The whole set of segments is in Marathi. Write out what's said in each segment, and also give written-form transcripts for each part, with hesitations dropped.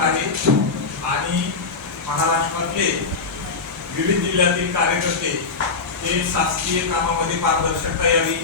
सेवक आहे आणि महाराष्ट्रातले विविध जिल्ह्यातील कार्यकर्ते हे शासकीय कामामध्ये पारदर्शकता यावी,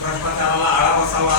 भ्रष्टाचाराला आळा बसावा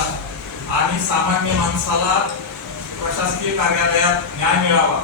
आणि सामान्य माणसाला प्रशासकीय कार्यालयात न्याय मिळावा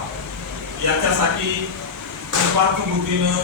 याच्यासाठी निस्वार्थ बुद्धीनं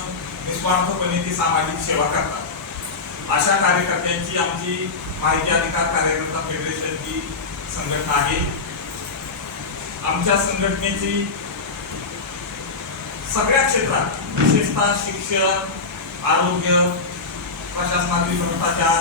निस्वार्थपणे ती सामाजिक सेवा करतात। अशा कार्यकर्त्यांची आमची माहिती अधिकार कार्यकर्ता फेडरेशनची संघटना आहे। आमच्या संघटनेची सगळ्या क्षेत्रात विशेषतः शिक्षण, आरोग्य, प्रशासनातील भ्रष्टाचार,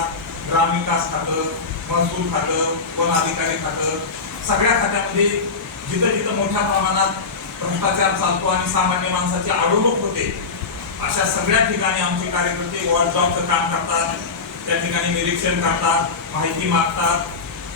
ग्रामविकास खातं, महसूल खातं, वन अधिकारी खातं, सगळ्या खात्यामध्ये जिथं जिथं मोठ्या प्रमाणात भ्रष्टाचार चालतो आणि सामान्य माणसाची अडवणूक होते अशा सगळ्या ठिकाणी आमचे कार्यकर्ते वॉचडॉगचं काम करतात। त्या ठिकाणी निरीक्षण करतात, माहिती मागतात,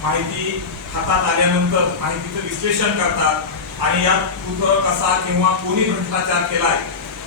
माहिती हातात आल्यानंतर माहितीचं विश्लेषण करतात आणि यात कुठं कसा किंवा कोणी भ्रष्टाचार केलाय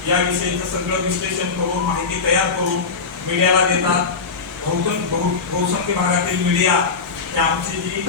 याविषयीचं सगळं विश्लेषण करून माहिती तयार करून मीडियाला देतात। बहुसंख्य भागातील मीडिया ही आमची जी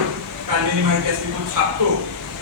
काढलेली माहिती असते ती छापतो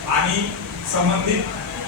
आणि संबंधित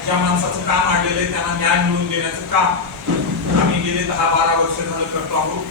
ज्या माणसाचं काम आलेलं आहे त्यांना न्याय मिळवून देण्याचं काम आम्ही गेले 10-12 वर्ष झालं करतो आहोत।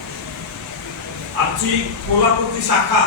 आमची कोल्हापूरची शाखा